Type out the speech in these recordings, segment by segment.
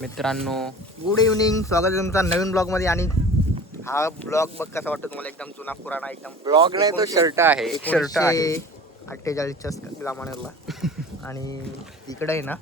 मित्रांनो, good evening. स्वागत आहे तुमचा नवीन ब्लॉग मध्ये. आणि हा ब्लॉग बघ कसा वाटतो तुम्हाला, एकदम जुना पुराणा, एकदम ब्लॉग नाही तो शर्ट आहे. शर्ट आहे 48च्या जमान्याला. आणि इकडे आहे ना,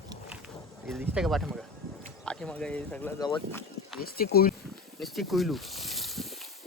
हे दिसतंय का पाठीमागं हे सगळं गवत, निस्ती कोयलू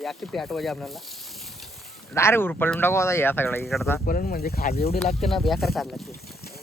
याची पेटवायची आपल्याला. डायरेक्ट उरपळून टाकू आता या सगळा इकडचा. पण म्हणजे खाज एवढी लागते ना, बेकार खाज लागते.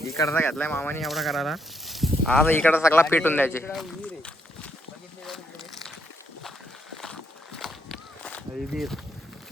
इकडचा घेतलाय मामाने एवढा करायला. आता इकडचा सगळा पेटून द्यायचे.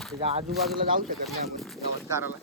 त्याच्या आजूबाजूला जाऊ शकत नाही आपण गवत चाराला,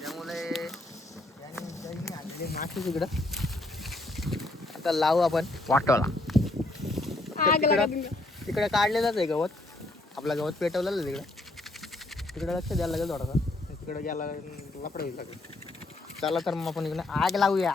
त्यामुळे आणले मासे तिकडं. आता लावू आपण वाटोला. तिकडे काढलेलंच आहे गवत, आपला गवत पेटवलेलं आहे तिकडे लक्ष द्यायला लागेल थोडासा. तिकडे गेला लपड होईल लागेल. चला तर मग आपण इकडे आग लावूया.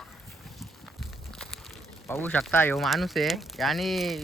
बघू शकता ह्यो माणूस आहे आणि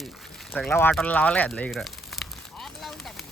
सगळा वाटोला लावायला घातला इकडं. आग लावून टाकली.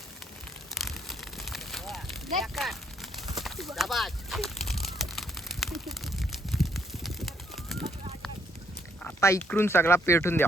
आता इकडून सगळा पेटून द्या.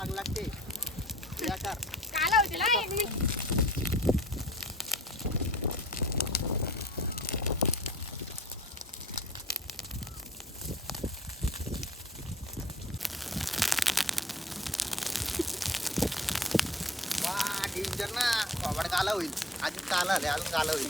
आग लागते. डेंजर ना, बाबा काला होईल. आधी काला आले, अजून काला होईल.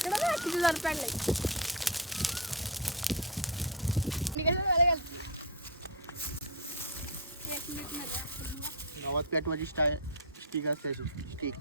गावात पेटवायची स्टिक असते, स्टिक.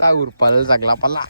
ला उरपाला सगळा पल्ला.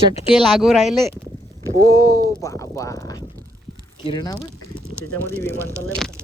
चटके लागू राहिले. ओ बाबा, किरणा बघ त्याच्यामध्ये विमान चाललंय बघ.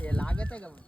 हे लागत आहे का मग?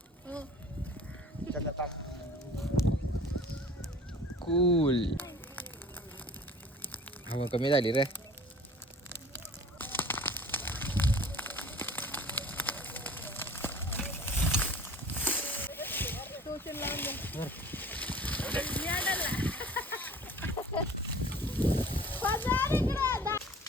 कूल. हवा कमी झाली रे.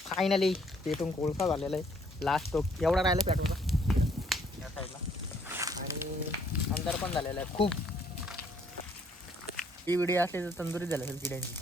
फायनली पेटून कोळसा झालेला आहे. लास्ट टोक एवढा राहिला पेटवचा या साईडला. आणि अंधार पण झालेला आहे खूप. ही व्हिडिओ असली तर तंदुरी झाली असेल किड्यांची.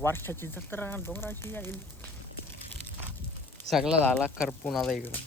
वर्षाची जत्रा डोंगराची येईल. सगळा झाला करपून आता इकडं.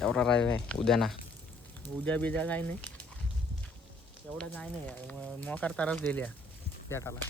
एवढा राहिलाय उद्या ना. उद्या बिद्या काही नाही, एवढं काही नाही. मोकार ताराच दिल्या पेटाला.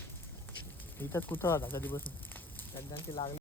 इथंच कुठं होता कधीपासून, त्यांची लागली.